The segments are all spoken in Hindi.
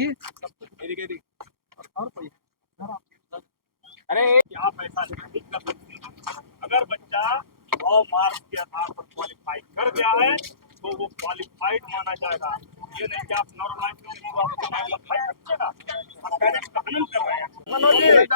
बताइए। अरे आप ऐसा नहीं कर सकते। अगर बच्चा 100 मार्क्स के आधार पर क्वालिफाई कर गया है तो वो क्वालिफाइड माना जाएगा। ये नहीं कि आप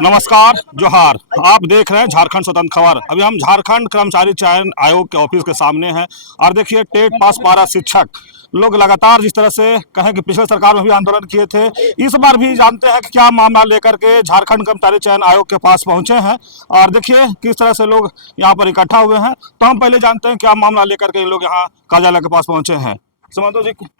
नमस्कार, जोहार। आप देख रहे हैं झारखंड स्वतंत्र खबर। अभी हम झारखंड कर्मचारी चयन आयोग के ऑफिस के सामने हैं और देखिए टेट पास पारा शिक्षक लोग लगातार जिस तरह से कहें कि पिछले सरकार में भी आंदोलन किए थे, इस बार भी जानते हैं कि क्या मामला लेकर के झारखंड कर्मचारी चयन आयोग के पास पहुंचे हैं और देखिए किस तरह से लोग यहाँ पर इकट्ठा हुए हैं। तो हम पहले जानते हैं क्या मामला लेकर के इन लोग यहाँ कार्यालय के पास पहुंचे हैं। समझो जी,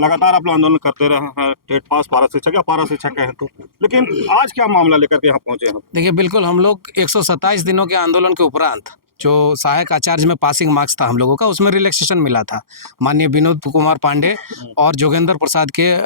लगातार आप लोग आंदोलन करते रहे हैं, टेट पास पारा शिक्षक या पारा शिक्षक कहें तो, लेकिन आज क्या मामला लेकर के यहाँ पहुंचे हैं? देखिए, बिल्कुल हम लोग 127 दिनों के आंदोलन के उपरांत जो सहायक आचार्य में पासिंग मार्क्स था हम लोगों का, उसमें रिलैक्सेशन मिला था माननीय विनोद कुमार पांडे और जोगेंद्र प्रसाद के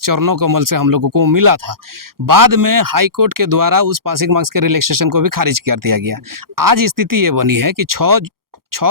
चरणों कमल से हम लोगों को मिला था। बाद में हाई कोर्ट के द्वारा उस पासिंग मार्क्स के रिलैक्सेशन को भी खारिज कर दिया गया। आज स्थिति ये बनी है कि 6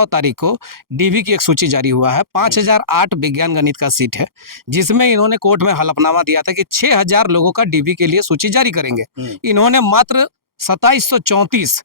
तारीख को डीवी की एक सूची जारी हुआ है। 5008 विज्ञान गणित का सीट है, जिसमें इन्होंने कोर्ट में हलफनामा दिया था कि 6000 लोगों का डीवी के लिए सूची जारी करेंगे। इन्होंने मात्र 2734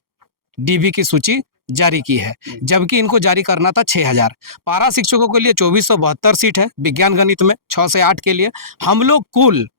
डीवी की सूची जारी की है, जबकि इनको जारी करना था 6000। पारा शिक्षकों के लिए 2472 सीट है विज्ञान गणित में 6 से 8 के लिए। हम लोग कुल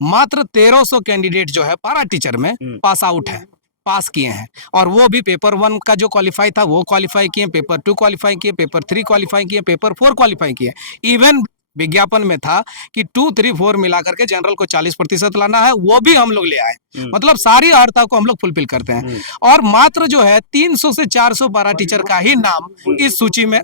मात्र 1300 कैंडिडेट जो है पारा टीचर में पास आउट है, पास किए हैं। और वो भी पेपर 1 का जो क्वालिफाई था वो क्वालिफाई किए, पेपर 2 क्वालिफाई किए, पेपर 3 क्वालिफाई किए, पेपर 4 क्वालिफाई किए। इवन विज्ञापन में था कि 2, 3, 4 मिलाकर के जनरल को 40% लाना है, वो भी हम लोग ले आए। मतलब सारी अर्हता को हम लोग फुलफिल करते हैं। और मात्र जो है 300 से 400 पारा टीचर का ही नाम इस सूची में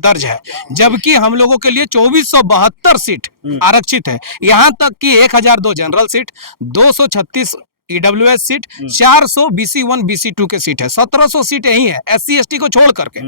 दर्ज है, जबकि हम लोगों के लिए 2472 सीट आरक्षित है। यहाँ तक कि 1002 general seat, 236 EWS seat, 400 BC1 BC2 के सीट है। 1700 सीट यही है SC ST को छोड़ करके,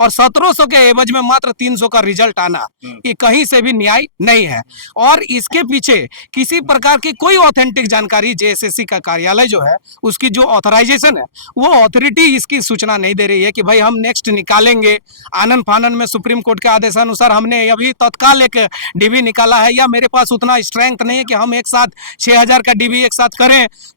और 1700 के एवज में मात्र 300 का रिजल्ट आना, ये कहीं से भी न्याय नहीं है। और इसके पीछे किसी प्रकार की कोई ऑथेंटिक जानकारी JSSC का कार्यालय जो है, उसकी जो ऑथराइजेशन है, वो अथॉरिटी इसकी सूचना नहीं दे रही है कि भाई हम नेक्स्ट निकालेंगे। आनंद फानन में सुप्रीम कोर्ट के आदेशानुसार हमने अभी तत्काल एक डीवी निकाला है, या मेरे पास उतना स्ट्रेंथ नहीं है कि हम एक साथ 6000 का डीवी एक साथ करें,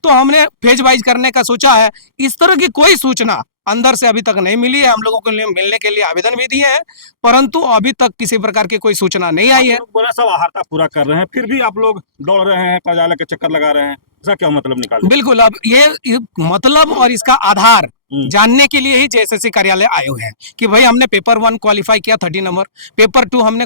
तो हमने फेज वाइज करने का सोचा है। इस तरह की कोई सूचना अंदर से अभी तक नहीं मिली है। हम लोगों के लिए मिलने के लिए आवेदन भी दिए हैं, परंतु अभी तक किसी प्रकार की कोई सूचना नहीं आई है। बड़ा सब आहारता पूरा कर रहे हैं, फिर भी आप लोग दौड़ रहे हैं, कार्यालय के चक्कर लगा रहे हैं, इसका क्या मतलब निकाल? बिल्कुल, अब ये मतलब और इसका आधार जानने के लिए ही JSSC कार्यालय आए हुए हैं कि भाई हमने पेपर 1 क्वालिफाई किया 30 नंबर, पेपर 2 हमने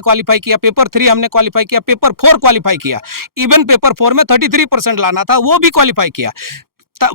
क्वालिफाई किया, पेपर 3 हमने क्वालिफाई किया, पेपर 4 क्वालिफाई किया। इवन पेपर 4 में 33% लाना था, वो भी क्वालिफाई किया।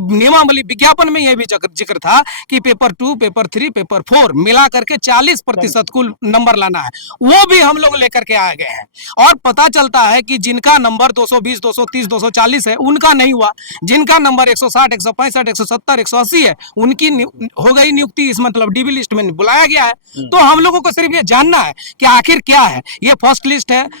नियमावली विज्ञापन में यह भी जिक्र था कि पेपर 2, पेपर 3, पेपर 4 मिला करके 40% कुल नंबर लाना है, वो भी हम लोग लेकर के आ गए हैं। और पता चलता है कि जिनका नंबर 220, 230, 240 है, उनका नहीं हुआ। जिनका नंबर 160, 165, 170, 180 है, उनकी हो गई नियुक्ति, इस मतलब डीबी लिस्ट में बुलाया गया है। तो हम लोगों को सिर्फ ये जानना है कि आखिर क्या है। ये फर्स्ट लिस्ट है,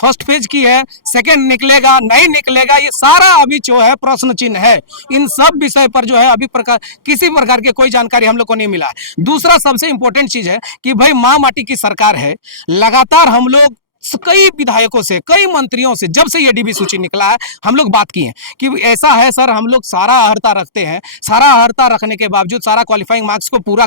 फर्स्ट फेज की है, सेकेंड निकलेगा नहीं निकलेगा, ये सारा अभी जो है प्रश्न चिन्ह है। इन सब विषय पर जो है अभी किसी प्रकार की कोई जानकारी हम लोग को नहीं मिला है। दूसरा सबसे इंपॉर्टेंट चीज है कि भाई मां माटी की सरकार है, लगातार हम लोग कई विधायकों से, कई मंत्रियों से, जब से ये डीबी सूची निकला है, हम लोग बात किए कि ऐसा है सर, हम लोग सारा अर्हता रखते हैं, सारा अर्हता रखने के बावजूद, सारा क्वालिफाइंग मार्क्स को पूरा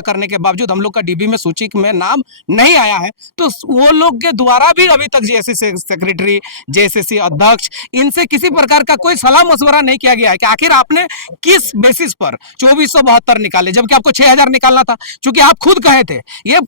करने के बावजूद हम लोग का डीबी में सूची में नाम नहीं आया है। तो वो लोग के द्वारा भी अभी तक JSSC सेक्रेटरी, JSSC अध्यक्ष, इनसे किसी प्रकार का कोई सलाह मशवरा नहीं किया गया है कि आखिर आपने किस बेसिस पर 2472 निकाले, जबकि आपको 6000 निकालना था। चूंकि आप खुद कहे थे, ये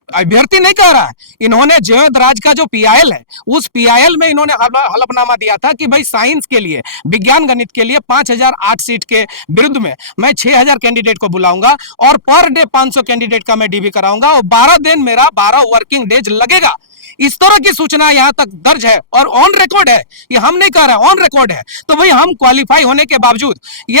अभ्यर्थी नहीं कह रहा है, इन्होंने जयंत राज का जो PIL है, उस PIL में इन्होंने हलफनामा दिया था कि भाई साइंस के लिए, विज्ञान गणित के लिए 5008 सीट के विरुद्ध में मैं 6000 कैंडिडेट को बुलाऊंगा और पर डे 500 कैंडिडेट का मैं डीबी कराऊंगा और 12 दिन मेरा 12 वर्किंग डेज लगेगा। इस तरह की सूचना यहां तक दर्ज है और ऑन रिकॉर्ड है, ये हम नहीं कह रहे, ऑन रिकॉर्ड है। तो भाई हम क्वालिफाई होने के बावजूद ये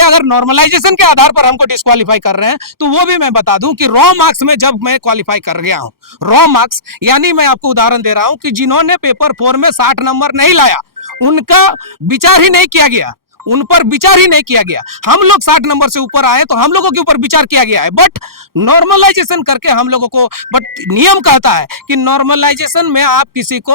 अगर नॉर्मलाइजेशन के आधार पर हमको डिस्क्वालीफाई कर रहे हैं, तो वो भी मैं बता दूं कि रॉ मार्क्स में जब मैं क्वालिफाई कर गया हूं, रॉ मार्क्स यानी मैं आपको उदाहरण दे रहा हूं कि जिन्होंने पेपर 4 में 60 नंबर नहीं लाया, उनका विचार ही नहीं किया गया, उन पर विचार ही नहीं किया गया। हम लोग 60 नंबर से ऊपर आए तो हम लोगों के ऊपर विचार किया गया है, बट नॉर्मलाइजेशन करके हम लोगों को, बट नियम कहता है कि नॉर्मलाइजेशन में आप किसी को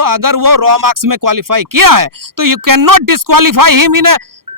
अगर वो रॉ मार्क्स में क्वालिफाई किया है तो you can not disqualify him in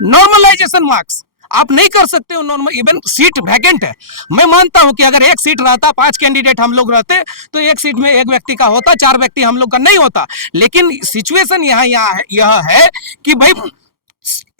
normalisation marks आप नहीं कर सकते हो नॉर्मल, इवन सीट वैकेंट है। मैं मानता हूं कि अगर एक सीट रहता, 5 कैंडिडेट हम लोग रहते, तो एक सीट में एक व्यक्ति का होता, 4 व्यक्ति हम लोग का नहीं होता। लेकिन सिचुएशन यह है कि भाई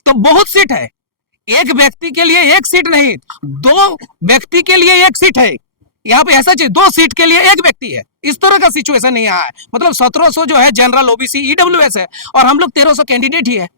तो बहुत सीट है, एक व्यक्ति के लिए एक सीट नहीं, 2 व्यक्ति के लिए एक सीट है। यहाँ पे ऐसा चाहिए 2 सीट के लिए एक व्यक्ति है, इस तरह का सिचुएशन यहाँ है। मतलब 1700 जो है जनरल ओबीसी ईडब्ल्यूएस है, और हम लोग 1300 कैंडिडेट ही है,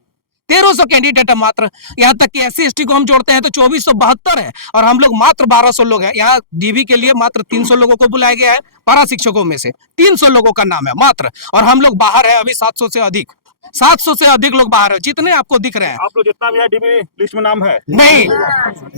1300 कैंडिडेट है मात्र। यहाँ तक कि एससी एसटी को हम जोड़ते हैं तो 2472 है, और हम लोग मात्र 1200 लोग हैं। यहाँ डीवी के लिए मात्र 300 लोगों को बुलाया गया है, पारा शिक्षकों में से 300 लोगों का नाम है मात्र, और हम लोग बाहर है अभी 700 से अधिक, 700 से अधिक लोग बाहर है, जितने आपको दिख रहे हैं। आप लोग जितना भी है डीबी लिस्ट में नाम है? नहीं,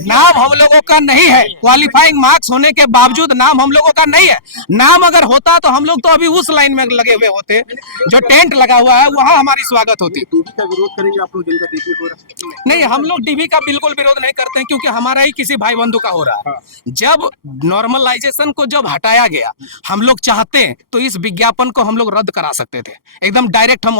नाम हम लोगों का नहीं है। क्वालिफाइंग मार्क्स होने के बावजूद नाम हम लोगों का नहीं है। नाम अगर होता तो हम लोग तो अभी उस लाइन में लगे हुए होते, जो टेंट लगा हुआ है वहां हमारी स्वागत होती। डीबी का विरोध करेंगे आप लोग, जिनका डीबी हो रहा है? नहीं, हम लोग डीबी का बिल्कुल विरोध नहीं करते हैं, क्योंकि हमारा ही किसी भाई बंधु का हो रहा है। जब नॉर्मलाइजेशन को जब हटाया गया, हम लोग चाहते हैं तो इस विज्ञापन को हम लोग रद्द करा सकते थे, एकदम डायरेक्ट हम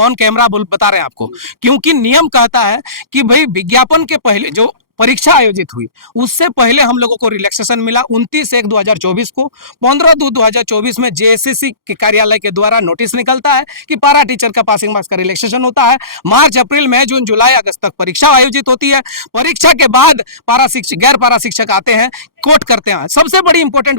ऑन कैमरा बता रहे हैं आपको, क्योंकि नियम कहता है कि भाई विज्ञापन के पहले जो परीक्षा आयोजित हुई उससे पहले हम लोगों को रिलैक्सेशन मिला 29/1/2024 को। 15/2/2024 में जेएसएससी के कार्यालय के द्वारा नोटिस निकलता है कि पारा टीचर का पासिंग मार्क्स का रिलैक्सेशन होता है। मार्च, अप्रैल, मई, जून, जुलाई, अगस्त तक परीक्षा आयोजित होती है। परीक्षा के बाद गैर पारा शिक्षक आते हैं, कोट करते हैं। सबसे बड़ी इंपॉर्टेंट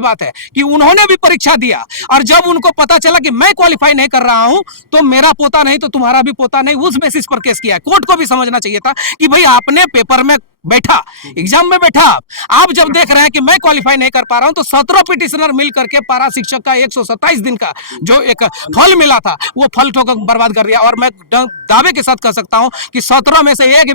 बात है कि उन्होंने भी परीक्षा दिया, और जब उनको पता चला कि मैं क्वालिफाई नहीं कर रहा हूं तो मेरा पोता नहीं तो तुम्हारा भी पोता नहीं, उस बेसिस पर केस किया है। कोर्ट को भी समझना चाहिए था कि भाई आपने पेपर में बैठा, एग्जाम में बैठा, आप जब देख रहे हैं कि मैं क्वालिफाई नहीं कर पा रहा हूं, तो 17 पिटिशनर मिल करके पारा शिक्षक का 127 दिन का जो एक फल मिला था वो फल ठोकर बर्बाद कर दिया। और मैं दावे के साथ कह सकता हूं कि 17 में से एक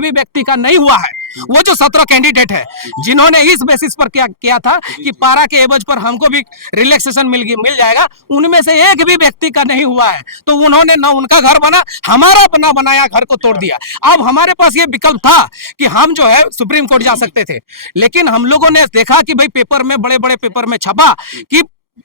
भी व्यक्ति का नहीं हुआ है। वो जो 17 कैंडिडेट है जिन्होंने इस बेसिस पर क्या किया था कि पारा के एवज पर हमको भी रिलैक्सेशन मिल जाएगा, उनमें से एक भी व्यक्ति का नहीं हुआ है। तो उन्होंने ना उनका घर बना, हमारा अपना बनाया घर को तोड़ दिया। अब हमारे पास ये विकल्प था कि हम जो है सुप्रीम कोर्ट जा सकते थे, लेकिन हम लोगों ने देखा कि भाई पेपर में, बड़े बड़े पेपर में छपा कि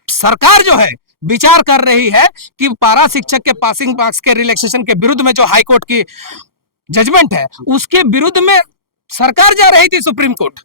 सरकार जो है विचार कर रही है कि पारा शिक्षक के पासिंग मार्क्स के रिलैक्सेशन के विरुद्ध में जो हाईकोर्ट की जजमेंट है उसके विरुद्ध में सरकार जा रही थी, सुप्रीम कोर्ट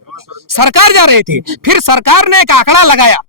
सरकार जा रही थी। फिर सरकार ने एक आंकड़ा लगाया,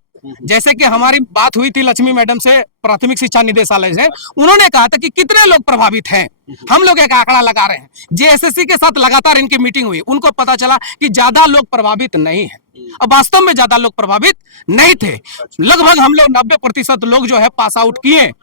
जैसे कि हमारी बात हुई थी लक्ष्मी मैडम से, प्राथमिक शिक्षा निदेशालय से, उन्होंने कहा था कि कितने लोग प्रभावित हैं। हम लोग एक आंकड़ा लगा रहे हैं। जेएसएससी के साथ लगातार इनकी मीटिंग हुई, उनको पता चला कि ज्यादा लोग प्रभावित नहीं है। अब वास्तव में ज्यादा लोग प्रभावित नहीं थे, लगभग हम लोग 90% लोग जो है पास आउट किए।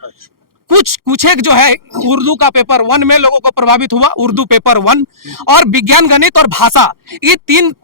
कुछ एक जो है उर्दू का पेपर 1 में लोगों को प्रभावित हुआ, उर्दू पेपर 1, और विज्ञान, गणित और भाषा, ये 3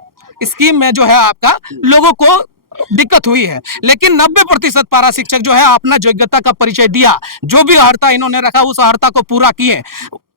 स्कीम में जो है आपका लोगों को दिक्कत हुई है। लेकिन 90% पारा शिक्षक जो है अपना योग्यता का परिचय दिया, जो भी अर्हता इन्होंने रखा उस अर्हता को पूरा किए।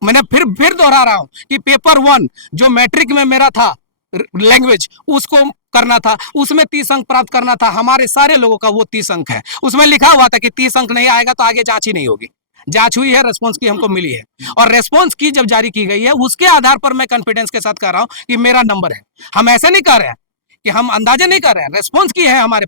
मैंने फिर दोहरा रहा हूं कि पेपर 1 जो मैट्रिक में मेरा था लैंग्वेज, उसको करना था, उसमें 30 अंक प्राप्त करना था। हमारे सारे लोगों का वो 30 अंक है। उसमें लिखा हुआ था कि 30 अंक नहीं आएगा तो आगे जांच ही नहीं होगी। जांच हुई है, रेस्पॉन्स की हमको मिली है, और रेस्पॉन्स की जब जारी की गई है उसके आधार पर मैं कॉन्फिडेंस के साथ कह रहा हूं कि मेरा नंबर है। हम ऐसे नहीं कर रहे हैं कि हम अंदाजा नहीं कर रहे हैं, रेस्पॉन्स की है हमारे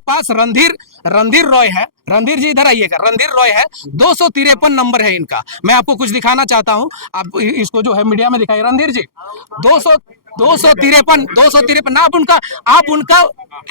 पास रणधीर रॉय है। रणधीर जी इधर आइएगा, रणधीर रॉय है, 253 नंबर है इनका। मैं आपको कुछ दिखाना चाहता हूं, आप इसको जो है मीडिया में दिखाइए। रणधीर जी 253 आप उनका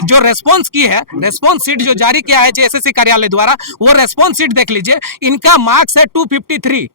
जो रेस्पॉन्स की है, रेस्पॉन्स शीट जो जारी किया है जेएसएससी कार्यालय द्वारा, वो रेस्पॉन्स शीट देख लीजिए। इनका मार्क्स है 253,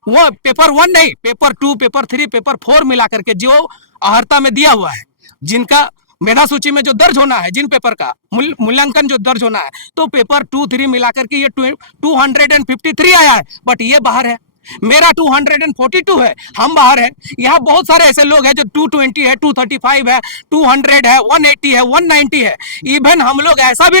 वो पेपर 1 नहीं, पेपर 2, पेपर 3, पेपर 4 मिला करके जो अहर्ता में दिया हुआ है, जिनका मेधा सूची में जो दर्ज होना है, जिन पेपर का मूल्यांकन जो दर्ज होना है, तो पेपर 2, 3 मिला करके ये 253 आया है, बट ये बाहर है। मेरा 242 है, हम बाहर हैं। यहाँ बहुत सारे ऐसे लोग हैं जो 220 है, 235 है, 200 है, 180 है, 190 है। इवन हम लोग ऐसा भी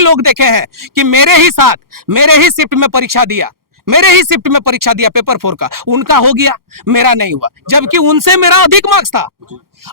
लोग देखे हैं कि मेरे ही शिफ्ट में परीक्षा दिया पेपर 4 का, उनका हो गया, मेरा नहीं हुआ, जबकि उनसे मेरा अधिक मार्क्स था।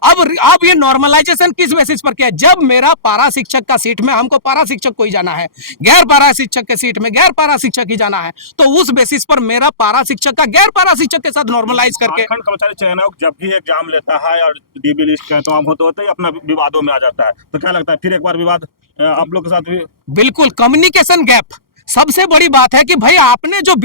अब ये नॉर्मलाइजेशन किस बेसिस पर किया? जब मेरा पारा शिक्षक का सीट में हमको पारा शिक्षक को ही जाना है, गैर पारा शिक्षक के सीट में गैर पारा शिक्षक ही जाना है, तो उस बेसिस पर मेरा पारा शिक्षक का गैर पारा शिक्षक के साथ नॉर्मलाइज करके। झारखंड कर्मचारी चयन आयोग जब भी एग्जाम लेता है और डीबी लिस्ट का तमाम होते ही अपना विवादों में आ जाता है, तो क्या लगता है फिर एक बार विवाद आप लोग के साथ भी? बिल्कुल, कम्युनिकेशन गैप सबसे बड़ी बात है कि भाई आपने जो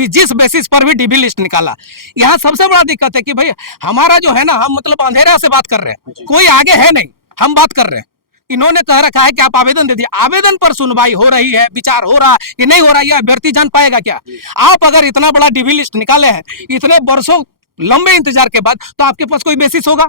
जिस बेसिस पर भी डीबी लिस्ट निकाला, यहाँ सबसे बड़ा दिक्कत है कि भाई हमारा जो है ना, हम मतलब अंधेरा से बात कर रहे हैं, कोई आगे है नहीं, हम बात कर रहे हैं। इन्होंने कह रखा है कि आप आवेदन दे दिए, आवेदन पर सुनवाई हो रही है, विचार हो रहा है कि नहीं हो रहा है, यह अभ्यर्थी जान पाएगा क्या? आप अगर इतना बड़ा डीबी लिस्ट निकाले हैं इतने वर्षों लंबे इंतजार के बाद, तो आपके पास कोई बेसिस होगा,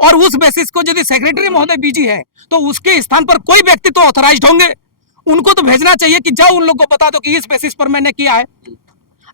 और उस बेसिस को यदि सेक्रेटरी महोदय बिजी है तो उसके स्थान पर कोई व्यक्ति तो ऑथराइज्ड होंगे, उनको तो भेजना चाहिए कि जाओ उन लोग को बता दो कि इस बेसिस पर मैंने किया है।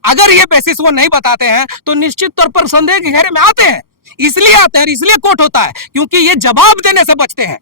अगर ये बेसिस वो नहीं बताते हैं तो निश्चित तौर पर संदेह के घेरे में आते हैं, इसलिए आते हैं, इसलिए कोर्ट होता है, क्योंकि ये जवाब देने से बचते हैं,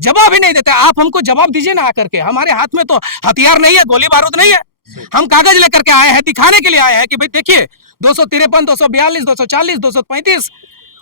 जवाब ही नहीं देते। आप हमको जवाब दीजिए ना आकर के, हमारे हाथ में तो हथियार नहीं है, गोली बारूद नहीं है, हम कागज लेकर के आए हैं, दिखाने के लिए आए हैं कि भाई देखिए 253, 242, 240, 235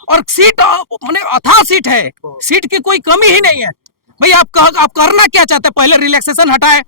और सीट मैंने अथाह सीट है, सीट की कोई कमी ही नहीं है। भाई आप करना क्या चाहते हैं? पहले रिलैक्सेशन हटाए,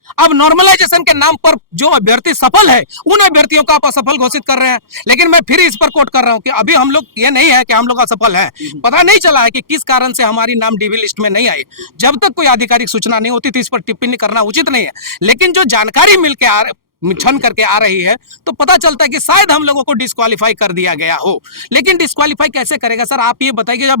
अब नॉर्मलाइजेशन के नाम पर जो अभ्यर्थी सफल है उन अभ्यर्थियों को आप असफल घोषित कर रहे हैं। लेकिन मैं फिर इस पर कोट कर रहा हूं कि अभी हम लोग, ये नहीं है कि हम लोग असफल हैं, पता नहीं चला है कि किस कारण से हमारी नाम डीबी लिस्ट में नहीं आई। जब तक कोई आधिकारिक सूचना नहीं होती थी इस पर टिप्पणी करना उचित नहीं है, लेकिन जो जानकारी मिलकर छन करके आ रही है तो पता चलता है कि शायद हम लोगों को डिस्क्वालीफाई कर दिया गया हो। लेकिन डिस्क्वालीफाई कैसे करेगा सर? आप ये बताइए, जब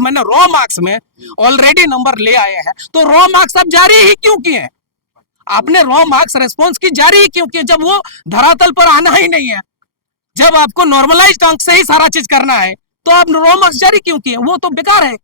मैंने रॉ मार्क्स में ऑलरेडी नंबर ले आए हैं तो रॉ मार्क्स अब जारी ही क्यों किए? आपने रॉ मार्क्स रेस्पॉन्स की जारी ही क्यों किए जब वो धरातल पर आना ही नहीं है? जब आपको नॉर्मलाइज्ड अंक से ही सारा चीज करना है तो आप रॉ मार्क्स जारी क्यों किए? वो तो बेकार है।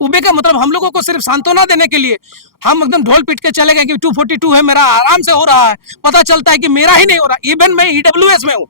उबे का मतलब हम लोगों को सिर्फ सांत्वना देने के लिए हम एकदम ढोल पीट के चले गए कि 242 है, मेरा आराम से हो रहा है, पता चलता है कि मेरा ही नहीं हो रहा। इवन मैं ईडब्ल्यूएस में हूँ,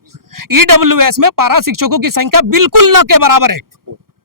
ईडब्ल्यूएस में पारा शिक्षकों की संख्या बिल्कुल न के बराबर है,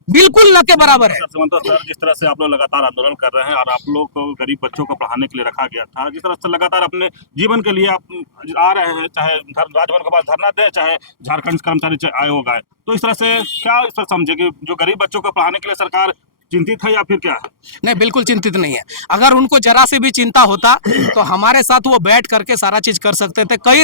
बिल्कुल न के बराबर है। सर, जिस तरह से आप लोग लगातार आंदोलन कर रहे हैं और आप लोग को गरीब बच्चों को पढ़ाने के लिए रखा गया था, जिस तरह से लगातार अपने जीवन के लिए आप आ रहे हैं, चाहे राजभवन के पास धरना दें, चाहे झारखंड कर्मचारी आयोग आए, तो इस तरह से क्या इस तरह समझे कि जो गरीब बच्चों को पढ़ाने के लिए सरकार चिंतित है या फिर क्या है? नहीं, बिल्कुल चिंतित नहीं है। अगर उनको जरा से भी चिंता होता तो हमारे साथ वो बैठ करके सारा चीज कर सकते थे। कई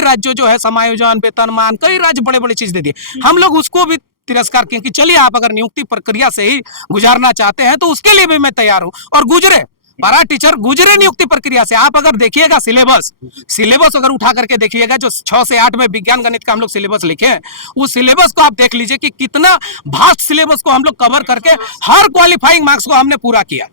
राज्यों जो है समायोजन, वेतनमान, कई राज्य बड़े बड़े चीज दे दिए, हम लोग उसको भी तिरस्कार किए कि चलिए आप अगर नियुक्ति प्रक्रिया से ही गुजारना चाहते हैं तो उसके लिए भी मैं तैयार हूं, और गुजरे पारा टीचर गुजरे नियुक्ति प्रक्रिया से। आप अगर देखिएगा सिलेबस अगर उठा करके देखिएगा, जो 6 से 8 में विज्ञान गणित का हम लोग सिलेबस लिखे हैं, उस सिलेबस को आप देख लीजिए कि कितना भास्ट सिलेबस को हम लोग कवर करके हर क्वालिफाइंग मार्क्स को हमने पूरा किया।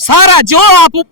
सारा जो आप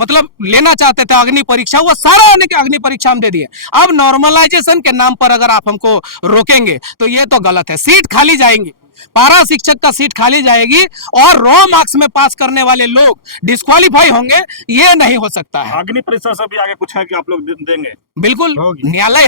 मतलब लेना चाहते थे अग्नि परीक्षा, वो सारा अग्नि परीक्षा हम दे दिए। अब नॉर्मलाइजेशन के नाम पर अगर आप हमको रोकेंगे तो ये तो गलत है। सीट खाली जाएंगी, पारा शिक्षक का सीट खाली जाएगी और रॉ मार्क्स में पास करने वाले लोग डिस्क्वालीफाई होंगे, ये नहीं हो सकता है। अग्नि परीक्षा से भी आगे कुछ है कि आप लोग देंगे? बिल्कुल, न्यायालय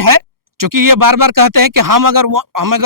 है, क्योंकि ये बार बार कहते हैं कि हम अगर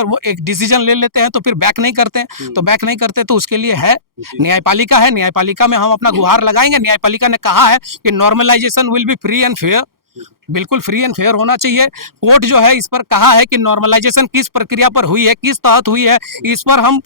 वो एक डिसीजन ले लेते हैं तो फिर बैक नहीं करते हैं, तो बैक नहीं करते तो उसके लिए है न्यायपालिका है, न्यायपालिका में हम अपना गुहार लगाएंगे। न्यायपालिका ने कहा है कि normalisation will be free and fair, बिल्कुल फ्री एंड फेयर होना चाहिए। कोर्ट जो है इस पर कहा है कि नॉर्मलाइजेशन किस प्रक्रिया पर हुई है, किस तहत हुई है, इस पर हम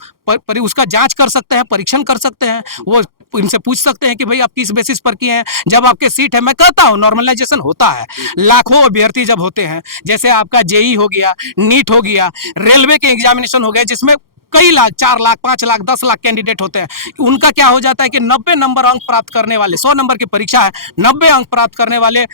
उसका जांच कर सकते हैं, परीक्षण कर सकते हैं। वो इनसे पूछ सकते हैं कि भाई आप किस बेसिस पर किए हैं। जब आपके सीट है, मैं कहता हूँ नॉर्मलाइजेशन होता है, लाखों अभ्यर्थी जब होते हैं, जैसे आपका जेई हो गया, नीट हो गया, रेलवे के एग्जामिनेशन हो गए, जिसमें कई लाख, 4 लाख, 5 लाख, 10 लाख कैंडिडेट होते हैं, उनका क्या हो जाता है कि 90 नंबर अंक प्राप्त करने वाले, 100 नंबर की परीक्षा है, 90 अंक प्राप्त करने वाले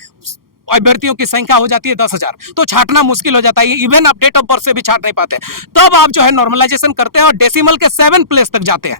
अभ्यर्थियों की संख्या हो जाती है 10,000, तो छांटना मुश्किल हो जाता है। इवन आप डेट ऑफ बर्थ से भी छांट नहीं पाते। तब आप जो है नॉर्मलाइजेशन करते हैं और डेसिमल के 7 प्लेस तक जाते हैं।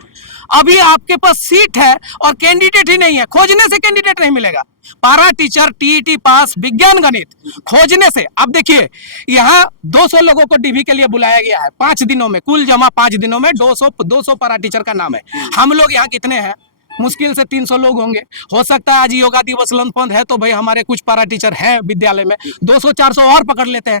अभी आपके पास सीट है और कैंडिडेट ही नहीं है, खोजने से कैंडिडेट नहीं मिलेगा। पारा टीचर, टीईटी पास, विज्ञान गणित खोजने से, अब देखिए यहाँ 200 लोगों को डीवी के लिए बुलाया गया है 5 दिनों में, कुल जमा 5 दिनों में 200 पारा टीचर का नाम है। हम लोग यहाँ कितने हैं? मुश्किल से 300 लोग होंगे। हो सकता है आज योगा दिवस लंच है तो भाई हमारे कुछ पारा टीचर हैं विद्यालय में, 200-400 और पकड़ लेते हैं,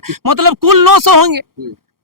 मतलब कुल 900 होंगे,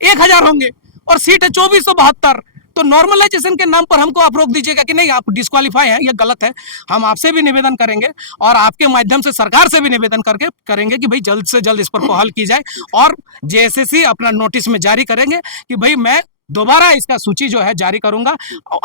1000 होंगे, और सीट है 2472। तो नॉर्मलाइजेशन के नाम पर हमको आप रोक दीजिएगा कि नहीं आप डिस्क्वालीफाई हैं, ये गलत है। हम आपसे भी निवेदन करेंगे और आपके माध्यम से सरकार से भी निवेदन करके करेंगे कि भाई जल्द से जल्द इस पर पहल की जाए, और जेएसएससी अपना नोटिस में जारी करेंगे कि भाई मैं दोबारा इसका सूची जो है जारी करूंगा।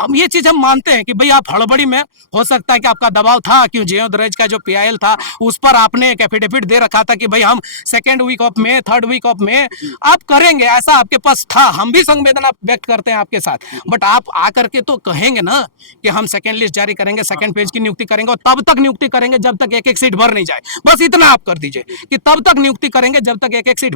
हम ये चीज हम मानते हैं कि भाई आप हड़बड़ी में हो सकता है कि आपका दबाव था, क्यों जीओदरेज का जो पीआईएल था उस पर आपने एक एफिडेविट दे रखा था कि भाई हम सेकेंड वीक ऑफ में, थर्ड वीक ऑफ में आप करेंगे, ऐसा आपके पास था। हम भी संवेदना व्यक्त करते हैं आपके साथ, बट आप आकर के तो कहेंगे ना कि हम सेकेंड लिस्ट जारी करेंगे, सेकेंड पेज की नियुक्ति करेंगे, और तब तक नियुक्ति करेंगे जब तक एक एक सीट भर नहीं जाए। बस इतना आप कर दीजिए कि तब तक नियुक्ति करेंगे जब तक एक एक सीट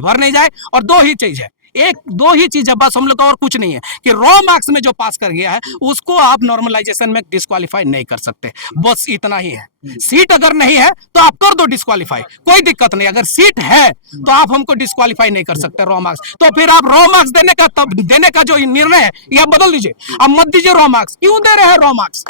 भर नहीं जाए। और दो ही चीज है, एक दो ही चीज है बस हम लोग का, और कुछ नहीं है, कि रॉ मार्क्स में जो पास कर गया है उसको आप नॉर्मलाइजेशन में डिस्क्वालीफाई नहीं कर सकते। बस इतना ही है। सीट अगर नहीं है तो आप कर दो डिस्क्वालीफाई, कोई दिक्कत नहीं। अगर सीट है तो आप हमको डिस्क्वालीफाई नहीं कर सकते रॉ मार्क्स। तो फिर आप रॉ मार्क्स देने का जो निर्णय है ये आप बदल दीजिए। आप मत दीजिए रॉ मार्क्स। क्यों दे रहे हैं रॉ मार्क्स?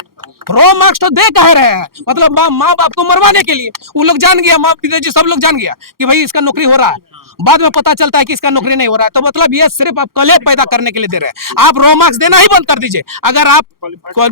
रॉ मार्क्स तो दे कह रहे हैं, मतलब माँ बाप को मरवाने के लिए। वो लोग जान गया, माँ पिताजी सब लोग जान गया कि भाई इसका नौकरी हो रहा है, बाद में पता चलता है कि इसका नौकरी नहीं हो रहा है, तो मतलब ये सिर्फ आप कलेश पैदा करने के लिए दे रहे हैं। आप रॉ मार्क्स देना ही बंद कर दीजिए। अगर आप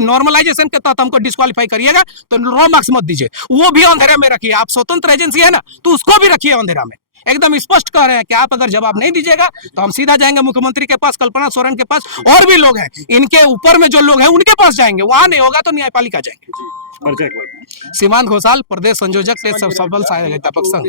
नॉर्मलाइजेशन के तहत हमको डिस्क्वालीफाई करिएगा तो रॉ मार्क्स मत दीजिए, वो भी अंधेरे में रखिए। आप स्वतंत्र एजेंसी है ना, तो उसको भी रखिए अंधेरा में। एकदम स्पष्ट कह रहे हैं कि आप अगर जवाब नहीं दीजिएगा तो हम सीधा जाएंगे मुख्यमंत्री के पास, कल्पना सोरेन के पास, और भी लोग हैं इनके ऊपर में जो लोग हैं उनके पास जाएंगे। वहां नहीं होगा तो न्यायपालिका जाएंगे। परिचय एक बार। सीमांत घोषाल, प्रदेश संयोजक सफल सहायक अध्यापक संघ।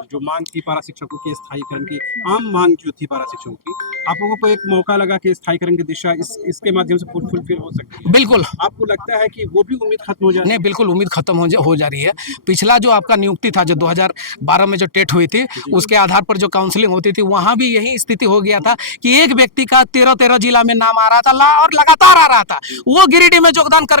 जो मांग थी पारा शिक्षकों के स्थायीकरण की, आम मांग जो थी पारा शिक्षकों की, आप लोगों को एक मौका लगा कि स्थायीकरण की दिशा इसके माध्यम से फुलफिल हो सकती है। बिल्कुल। आपको लगता है कि वो भी उम्मीद खत्म हो जाए? नहीं, बिल्कुल उम्मीद खत्म हो जा रही है। पिछला जो आपका नियुक्ति था, जो 2012 में जो टेट हुई थी, उसके आधार पर जो काउंसलिंग होती थी, वहां भी यही स्थिति हो गया था कि एक व्यक्ति का 13 जिला में नाम आ रहा था और लगातार आ रहा था। वो गिरिडीह में योगदान कर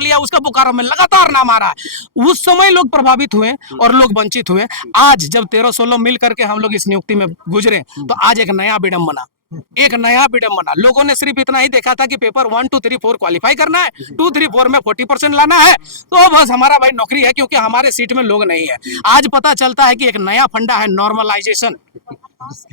लिया, उसका बोकारो में लगातार नाम आ रहा है। उस समय लोग प्रभावित हुए और लोग वंचित हुए। आज जब 13-16 मिल करके हम लोग इस नियुक्ति में गुजरे, तो आज एक नया विडंबना, लोगों ने सिर्फ इतना ही देखा था कि पेपर 1, 2, 3, 4 क्वालिफाई करना है, 2, 3, 4 में 40% लाना है, तो बस हमारा भाई नौकरी है, क्योंकि हमारे सीट में लोग नहीं है। आज पता चलता है कि एक नया फंडा है नॉर्मलाइजेशन,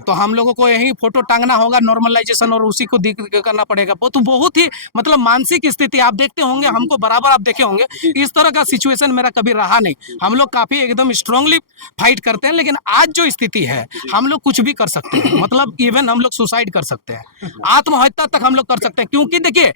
तो हम लोगों को यही फोटो टांगना होगा नॉर्मलाइजेशन, और उसी को करना पड़ेगा। तो बहुत ही मतलब मानसिक स्थिति आप देखते होंगे, हमको बराबर आप देखे होंगे, इस तरह का सिचुएशन मेरा कभी रहा नहीं। हम लोग काफी एकदम स्ट्रांगली फाइट करते हैं, लेकिन आज जो स्थिति है हम लोग कुछ भी कर सकते हैं। मतलब इवन हम लोग सुसाइड कर सकते हैं, आत्महत्या तक हम लोग कर सकते हैं। क्योंकि देखिए,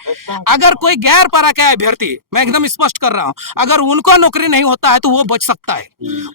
अगर कोई गैर पारा का अभ्यर्थी, मैं एकदम स्पष्ट कर रहा हूँ, अगर उनको नौकरी नहीं होता है तो वो बच सकता है,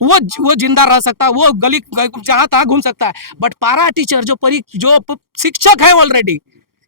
वो जिंदा रह सकता है, वो गली जहां तहां घूम सकता है। बट पारा टीचर जो शिक्षक है, ऑलरेडी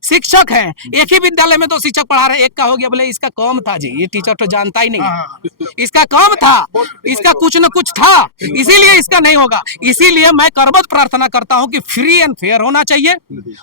शिक्षक हैं, एक ही विद्यालय में 2 शिक्षक पढ़ा रहे, एक का हो गया, बोले इसका काम था जी, ये टीचर तो जानता ही नहीं है, इसका काम था, इसका कुछ न कुछ था, इसीलिए इसका नहीं होगा। इसीलिए मैं करबद्ध प्रार्थना करता हूं कि फ्री एंड फेयर होना चाहिए,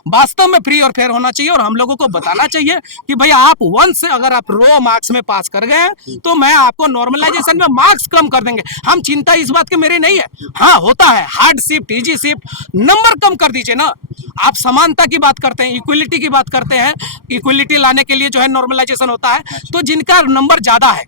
वास्तव में फ्री और फेयर होना चाहिए। और हम लोगों को बताना चाहिए कि भाई आप वंस अगर आप रो मार्क्स में पास कर गए तो मैं आपको नॉर्मलाइजेशन में मार्क्स कम कर देंगे। हम चिंता इस बात की मेरी नहीं है। हाँ, होता है hard shift, easy shift, number कम कर दीजिए ना। आप समानता की बात करते हैं, इक्वलिटी की बात करते हैं, इक्वलिटी लाने के लिए जो है नॉर्मलाइजेशन होता है, तो जिनका नंबर ज्यादा है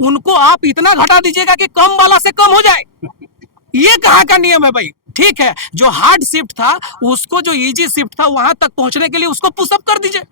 उनको आप इतना घटा दीजिएगा कि कम वाला से कम हो जाए। ये कहाँ का नियम है भाई? ठीक है, जो हार्ड शिफ्ट था उसको, जो इजी शिफ्ट था, वहां तक पहुंचने के लिए उसको पुशअप कर दीजिए,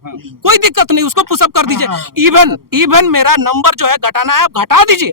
कोई दिक्कत नहीं, उसको पुशअप कर दीजिए। इवन मेरा नंबर जो है घटाना है, आप घटा दीजिए,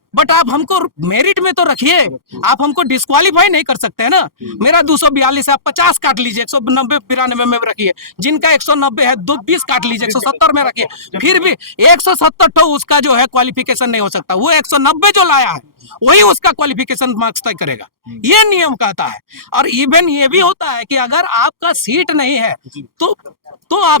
बट आप हमको मेरिट में तो रखिए। आप हमको डिस्क्वालीफाई नहीं कर सकते हैं ना। मेरा 242 है, आप 50 काट लीजिए, 190 92 में रखिए। जिनका 190 है 20 काट लीजिए, 170 में रखिए। फिर भी 170 तो उसका जो है क्वालिफिकेशन नहीं हो सकता। वो 190 जो लाया है वही उसका क्वालिफिकेशन मार्क्स तय करेगा, ये नियम कहता है। और इवन ये भी होता है कि अगर आपका सीट नहीं है तो आप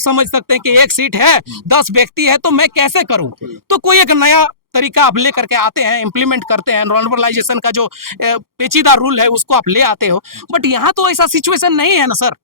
समझ सकते हैं कि एक सीट है, 10 व्यक्ति है, तो मैं कैसे करूं? तो कोई एक नया तरीका आप लेकर के आते हैं, इंप्लीमेंट करते हैं। नॉर्मलाइजेशन का जो पेचीदा रूल है उसको आप ले आते हो। बट यहाँ तो ऐसा सिचुएशन नहीं है ना सर।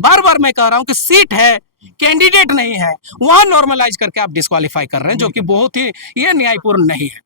बार बार मैं कह रहा हूँ कि सीट है, कैंडिडेट नहीं है, वहां नॉर्मलाइज करके आप डिस्क्वालीफाई कर रहे हैं, जो कि बहुत ही ये न्यायपूर्ण नहीं है।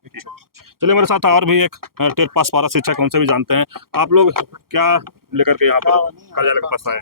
चलिए, मेरे साथ और भी एक टेट पास पारा शिक्षक, उनसे भी जानते हैं। आप लोग क्या लेकर के यहाँ पर कार्यालय के पास आए?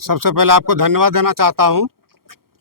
सबसे पहले आपको धन्यवाद देना चाहता हूँ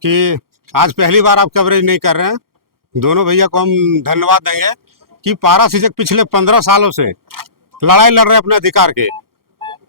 कि आज पहली बार आप कवरेज नहीं कर रहे हैं। दोनों भैया को हम धन्यवाद देंगे कि पारा शिक्षक पिछले 15 सालों से लड़ाई लड़ रहे हैं अपने अधिकार के।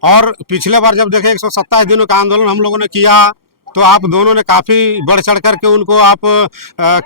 और पिछले बार जब देखे 127 दिनों का आंदोलन हम लोगों ने किया, तो आप दोनों ने काफ़ी बढ़ चढ़ करके उनको आप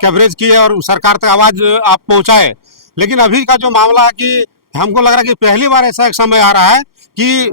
कवरेज किए और सरकार तक आवाज़ आप पहुँचाए। लेकिन अभी का जो मामला है कि हमको लग रहा है कि पहली बार ऐसा एक समय आ रहा है कि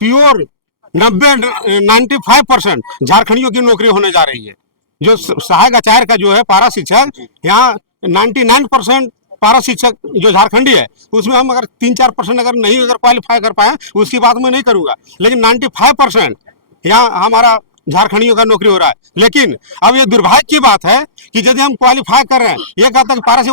प्योर 95% झारखंडियों की नौकरी होने जा रही है। जो सहायक आचार्य का जो है पारा शिक्षक, यहाँ 99% पारा शिक्षक जो झारखंडी है उसमें हम अगर 3-4% अगर नहीं अगर क्वालिफाई कर पाए उसकी बात मैं नहीं करूंगा, लेकिन 95% यहाँ हमारा झारखंडियों का नौकरी हो रहा है। लेकिन अब ये दुर्भाग्य की बात है कि यदि हम क्वालिफाई कर रहे हैं, ये कहता कि पारा से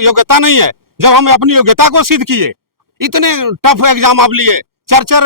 योग्यता नहीं है, जब हम अपनी योग्यता को सिद्ध किए, इतने टफ एग्जाम आप लिए, चर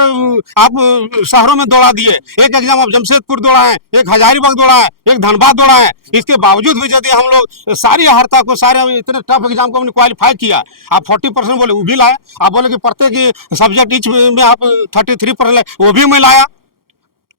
आप शहरों में दौड़ा दिए, एक एग्जाम आप जमशेदपुर दौड़ा है, एक हजारीबाग दौड़ा है, एक धनबाद दौड़ा है, इसके बावजूद भी यदि हम लोग सारी हरता को सारे इतने टफ एग्जाम को हमने क्वालिफाई किया, आप 40% बोले वो भी लाए, आप बोले कि प्रत्येक सब्जेक्ट ईच में आप 33% लाए, वो भी मैं लाया।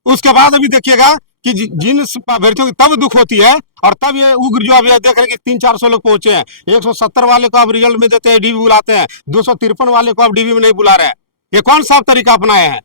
उसके बाद अभी देखिएगा कि जिन अभ्यर्थियों की तब दुख होती है और तब ये उग्र जो अभी देख रहे हैं कि 300-400 लोग पहुंचे हैं, 170 वाले को आप रिजल्ट में देते हैं डीबी बुलाते हैं, 253 वाले को आप डीबी में नहीं बुला रहे हैं। ये कौन सा तरीका अपनाए हैं?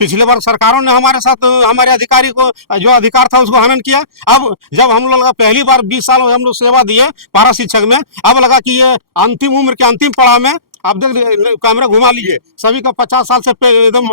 पिछले बार सरकारों ने हमारे साथ हमारे अधिकारी को जो अधिकार था उसको हनन किया। अब जब हम लोग पहली बार 20 साल हम लोग सेवा दिए पारा शिक्षक में, अब लगा कि ये अंतिम उम्र के अंतिम पड़ाव में, आप देख कैमरा घुमा लीजिए, सभी का 50 साल से एकदम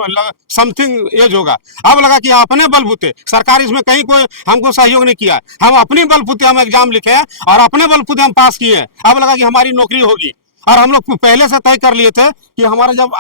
समथिंग एज होगा। अब लगा कि अपने बलबूते, सरकार इसमें कहीं कोई हमको सहयोग नहीं किया, हम अपने बलबूते हम एग्जाम लिखे हैं और अपने बलबूते हम पास किए हैं। अब लगा कि हमारी नौकरी होगी, और हम लोग पहले से तय कर लिए थे कि हमारा जब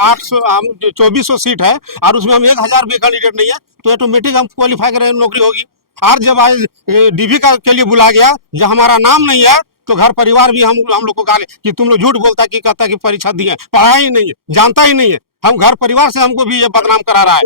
2400 सीट है और उसमें हम 1000 भी कैंडिडेट नहीं है तो ऑटोमेटिक हम क्वालिफाई करें, नौकरी होगी। और जब आज डीबी का के लिए बुलाया गया, जब हमारा नाम नहीं है तो घर परिवार भी हम लोग को गाली कि तुम लोग झूठ बोलता कि कहता कि परीक्षा दी है, पढ़ा ही नहीं है, जानता ही नहीं है। हम घर परिवार से हमको भी ये बदनाम करा रहा है,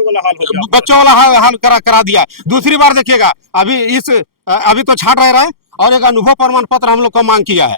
बच्चों वाला हाल करा दिया। दूसरी बार देखिएगा अभी तो छाट रह रहा है और एक अनुभव प्रमाण पत्र हम लोग को मांग किया है।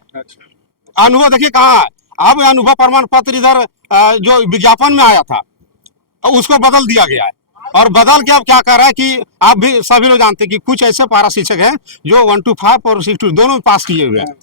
अनुभव देखिए कहाँ है, अब अनुभव प्रमाण पत्र इधर जो विज्ञापन में आया था उसको बदल दिया गया है, और बदल के अब क्या कर रहा है कि आप भी सभी लोग जानते हैं कि कुछ ऐसे पारा शिक्षक हैं जो 125 और 62 दोनों में पास किए हुए हैं,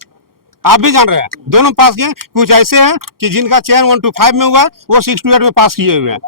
आप भी जान रहे हैं, दोनों में पास किए। कुछ ऐसे हैं कि जिनका चयन 125 में हुआ वो 68 में पास किए हुए हैं।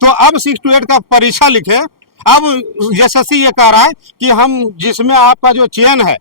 तो अब 68 का परीक्षा लिखे, अब एसएससी ये कह रहा है कि हम जिसमें आपका जो चयन है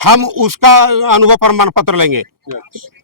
हम उसका अनुभव प्रमाण पत्र लेंगे।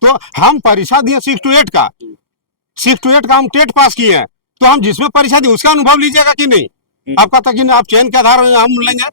तो हम परीक्षा दिए 68 का हम टेट पास किए हैं, तो हम जिसमें परीक्षा दी उसका अनुभव लीजिएगा कि नहीं? आपका तक कि आप चयन के आधार हम लेंगे,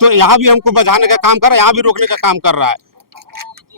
तो यहाँ भी हमको बचाने का काम कर रहा है, यहाँ भी रोकने का काम कर रहा है।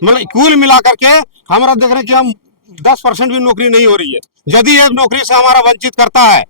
मतलब कुल मिलाकर के हमारा देख रहे हैं कि हम 10% भी नौकरी नहीं हो रही है। यदि ये नौकरी से हमारा वंचित करता है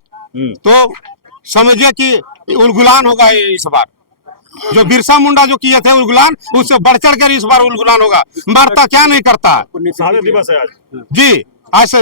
तो समझिए कि उलगुलान होगा इस बार। जो बिरसा मुंडा जो किए थे उलगुलान, उससे बढ़ चढ़ कर इस बार उलगुलान होगा। मरता क्या नहीं करता। शहादत दिवस है आज जी, आज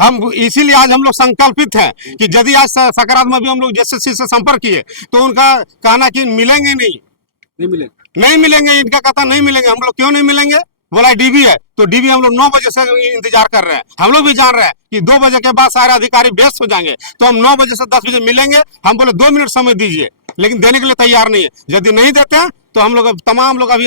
हम इसीलिए आज हम लोग संकल्पित हैं कि यदि आज सकारात्मक भी हम लोग एसएससी से संपर्क किए तो उनका कहना कि मिलेंगे नहीं मिलेंगे, इनका कहता नहीं मिलेंगे। हम लोग क्यों नहीं मिलेंगे? बोला डीबी है, तो डीबी हम लोग 9 बजे से इंतजार कर रहे हैं। हम लोग भी जान रहे हैं कि 2 बजे के बाद सारे अधिकारी व्यस्त हो जाएंगे, तो हम 9 बजे से 10 बजे मिलेंगे। हम बोले 2 मिनट समय दीजिए, लेकिन देने के लिए तैयार नहीं है। यदि नहीं देते हैं तो हम लोग तमाम लोग अभी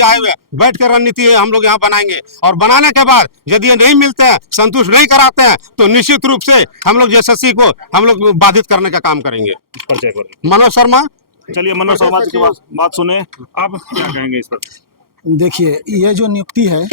आए हुए बैठ कर रणनीति हम लोग यहाँ बनाएंगे, और बनाने के बाद यदि ये नहीं मिलते हैं, संतुष्ट नहीं कराते हैं, तो निश्चित रूप से हम लोग एसएससी को हम लोग बाधित करने का काम करेंगे। मनोज शर्मा। चलिए मनोज शर्मा जी की बात सुने, आप क्या कहेंगे इस पर? देखिए, ये जो नियुक्ति है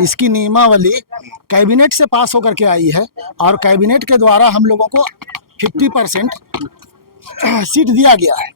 इसकी नियमावली कैबिनेट से पास होकर के आई है, और कैबिनेट के द्वारा हम लोगों को 50% सीट दिया गया है।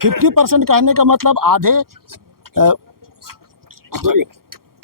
50% कहने का मतलब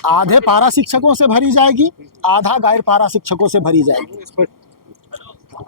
आधे पारा शिक्षकों से भरी जाएगी, आधा गैर पारा शिक्षकों से भरी जाएगी।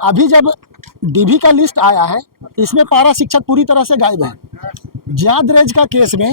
अभी जब डीबी का लिस्ट आया है इसमें पारा शिक्षक पूरी तरह से गायब है। ज्यादरेज का केस में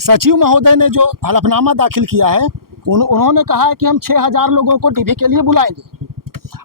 सचिव महोदय ने जो हलफनामा दाखिल किया है उन्होंने कहा है कि हम 6000 लोगों को डीबी के लिए बुलाएंगे।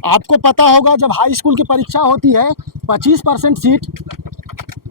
आपको पता होगा जब हाई स्कूल की परीक्षा होती है 25% सीट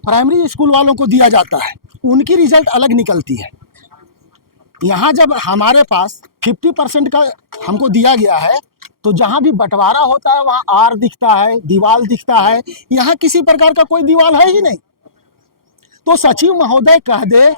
प्राइमरी स्कूल वालों को दिया जाता है, उनकी रिजल्ट अलग निकलती है। यहाँ जब हमारे पास 50% का हमको दिया गया है तो जहाँ भी बंटवारा होता है वहाँ आर दिखता है, दीवाल दिखता है। यहाँ किसी प्रकार का कोई दीवाल है ही नहीं। तो सचिव महोदय कह दे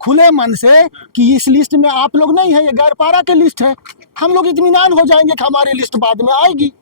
खुले मन से कि इस लिस्ट में आप लोग नहीं है, ये गैर पारा के लिस्ट है, हम लोग इत्मीनान हो जाएंगे कि हमारी लिस्ट बाद में आएगी।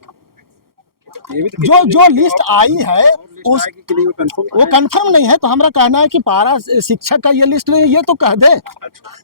जो लिस्ट आई है वो कंफर्म नहीं है। तो हमारा कहना है कि पारा शिक्षक का ये लिस्ट नहीं, ये तो कह दे।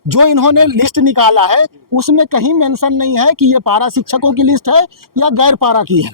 जो इन्होंने लिस्ट निकाला है उसमें कहीं मेंशन नहीं है कि ये पारा शिक्षकों की लिस्ट है या गैर पारा की है।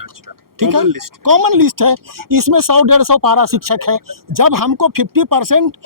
ठीक है, कॉमन लिस्ट है। इसमें 100-150 पारा शिक्षक है। जब हमको 50%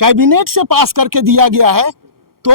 कैबिनेट से पास करके दिया गया है, तो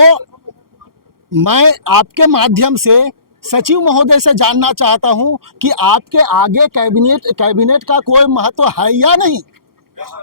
मैं आपके माध्यम से सचिव महोदय से जानना चाहता हूं कि आपके आगे कैबिनेट का कोई महत्व है या नहीं,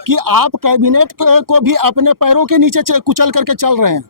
कि आप कैबिनेट को भी अपने पैरों के नीचे कुचल करके चल रहे हैं।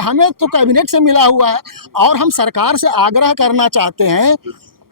हमें तो कैबिनेट से मिला हुआ है और हम सरकार से आग्रह करना चाहते हैं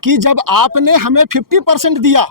कि जब आपने हमें 50% दिया,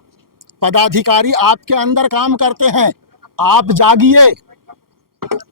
पदाधिकारी आपके अंदर काम करते हैं, आप जागिए,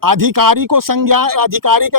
अधिकारी के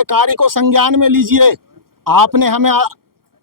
कार्य को संज्ञान में लीजिए। आपने हमें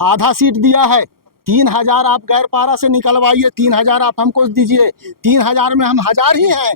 आधा सीट दिया है, 3000 आप गैर पारा से निकलवाइए, 3000 आप हमको दीजिए, 3000 में हम 1000 ही हैं,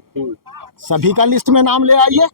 सभी का लिस्ट में नाम ले आइए।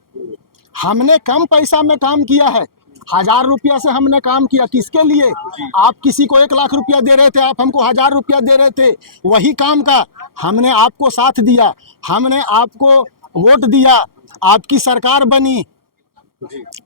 हमने कम पैसा में काम किया है, 1000 रुपया से हमने काम किया। किसके लिए? आप किसी को 1 लाख रुपया दे रहे थे, आप हमको 1000 रुपया दे रहे थे, वही काम का हमने आपको साथ दिया, हमने आपको वोट दिया, आपकी सरकार बनी।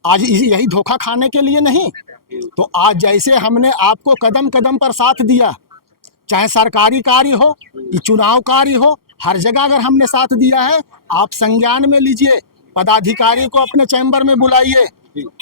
आज यही धोखा खाने के लिए नहीं। तो आज जैसे हमने आपको कदम कदम पर साथ दिया, चाहे सरकारी कार्य हो, चुनाव कार्य हो, हर जगह अगर हमने साथ दिया है, आप संज्ञान में लीजिए, पदाधिकारी को अपने चैम्बर में बुलाइए,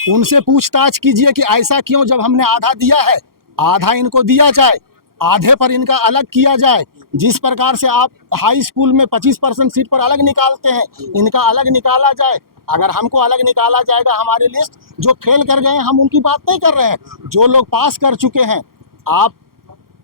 उनसे पूछताछ कीजिए कि ऐसा क्यों, जब हमने आधा दिया है, आधा इनको दिया जाए, आधे पर इनका अलग किया जाए। जिस प्रकार से आप हाई स्कूल में 25% सीट पर अलग निकालते हैं, इनका अलग निकाला जाए। अगर हमको अलग निकाला जाएगा, हमारी लिस्ट जो फेल कर गए हैं, हम उनकी बात नहीं कर रहे हैं, जो लोग पास कर चुके हैं, आप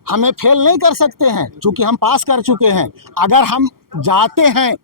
हमें फेल नहीं कर सकते हैं क्योंकि हम पास कर चुके हैं। अगर हम जाते हैं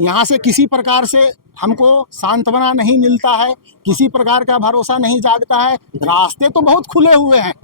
यहाँ से, किसी प्रकार से हमको सांत्वना नहीं मिलता है, किसी प्रकार का भरोसा नहीं जागता है। रास्ते तो बहुत खुले हुए हैं,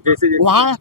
वहाँ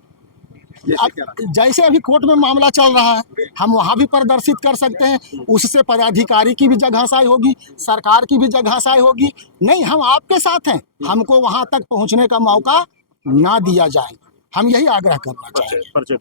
जैसे अभी कोर्ट में मामला चल रहा है, हम वहाँ भी प्रदर्शित कर सकते हैं। उससे पदाधिकारी की भी जगहसाई होगी, सरकार की भी जगहसाई होगी। नहीं, हम आपके साथ हैं, हमको वहाँ तक पहुँचने का मौका ना दिया जाए, हम यही आग्रह करना चाहेंगे।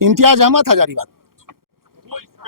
इम्तियाज अहमद, हजारीबाग।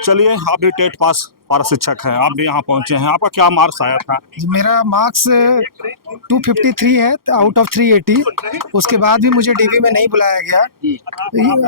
चलिए, आप भी टेट पास पारा शिक्षक हैं, आप भी यहाँ पहुँचे हैं, आपका क्या मार्क्स आया था? मेरा मार्क्स 253 है आउट ऑफ 380। उसके बाद भी मुझे डीवी में नहीं बुलाया गया,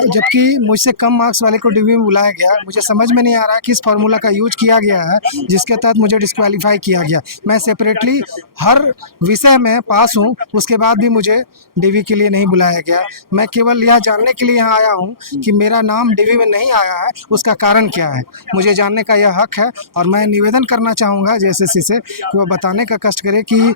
जबकि मुझसे कम मार्क्स वाले को डीवी में बुलाया गया। मुझे समझ में नहीं आ रहा किस फार्मूला का यूज किया गया है जिसके तहत मुझे डिस्क्वालीफाई किया गया। मैं सेपरेटली हर विषय में पास हूँ, उसके बाद भी मुझे डीवी के लिए नहीं बुलाया गया। मैं केवल यह जानने के लिए यहाँ आया हूँ कि मेरा नाम डीवी में नहीं आया है, उसका कारण क्या है, मुझे जानने का यह हक है। और मैं निवेदन करना चाहूँगा जेएसएससी से कि वो बताने का कष्ट करे कि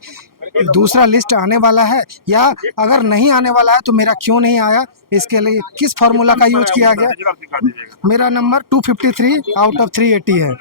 दूसरा लिस्ट आने वाला है, या अगर नहीं आने वाला है तो मेरा क्यों नहीं आया, इसके लिए किस फार्मूला का यूज किया गया। मेरा नंबर 253 आउट ऑफ 380 है,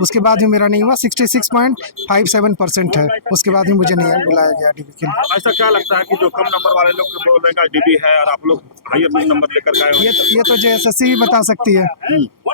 उसके बाद भी मेरा नहीं हुआ, 66.57% है, उसके बाद भी मुझे नहीं बुलाया गया डीबी के लिए। ऐसा क्या लगता है कि जो कम नंबर वाले लोग बोल रहे हैं डीबी है और आप लोग हाई नंबर लेकर के आए हो? ये तो जेएसएससी ही बता सकती है,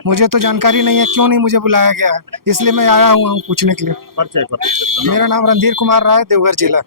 मुझे तो जानकारी नहीं है क्यों नहीं मुझे बुलाया गया है, इसलिए मैं आया हुआ हूँ पूछने के लिए। मेरा नाम रणधीर कुमार राय, देवघर जिला।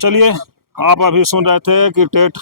चलिए, आप अभी सुन रहे थे कि टेट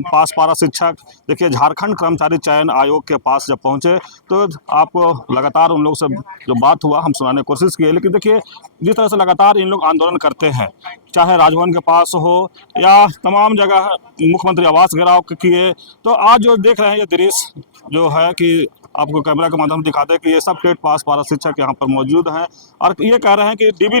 पास पारा शिक्षक, देखिए झारखंड कर्मचारी चयन आयोग के पास जब पहुंचे तो आपको लगातार उन लोग से जो बात हुआ हम सुनाने की कोशिश किए। लेकिन देखिए, जिस तरह से लगातार इन लोग आंदोलन करते हैं, चाहे राजभवन के पास हो या तमाम जगह मुख्यमंत्री आवास घेराव किए, तो आज जो देख रहे हैं ये दृश्य जो है कि आपको कैमरा के माध्यम से दिखाते हैं कि ये सब टेट पास पारा शिक्षक यहाँ पर मौजूद हैं और ये कह रहे हैं कि डीबी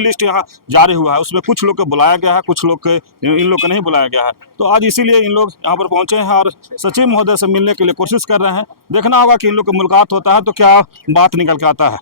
लिस्ट यहाँ जारी हुआ है, उसमें कुछ लोग को बुलाया गया है, कुछ लोग इन लोग को नहीं बुलाया गया है। तो आज इसीलिए इन लोग यहाँ पर पहुँचे हैं और सचिव महोदय से मिलने के लिए कोशिश कर रहे हैं। देखना होगा कि इन लोग की मुलाकात होता है तो क्या बात निकल के आता है।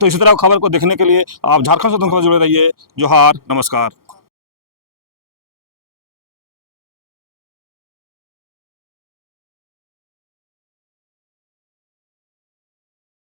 तो इसी तरह खबर को देखने के लिए आप झारखंड स्वतंत्र खबर जुड़े रहिए। जोहार, नमस्कार।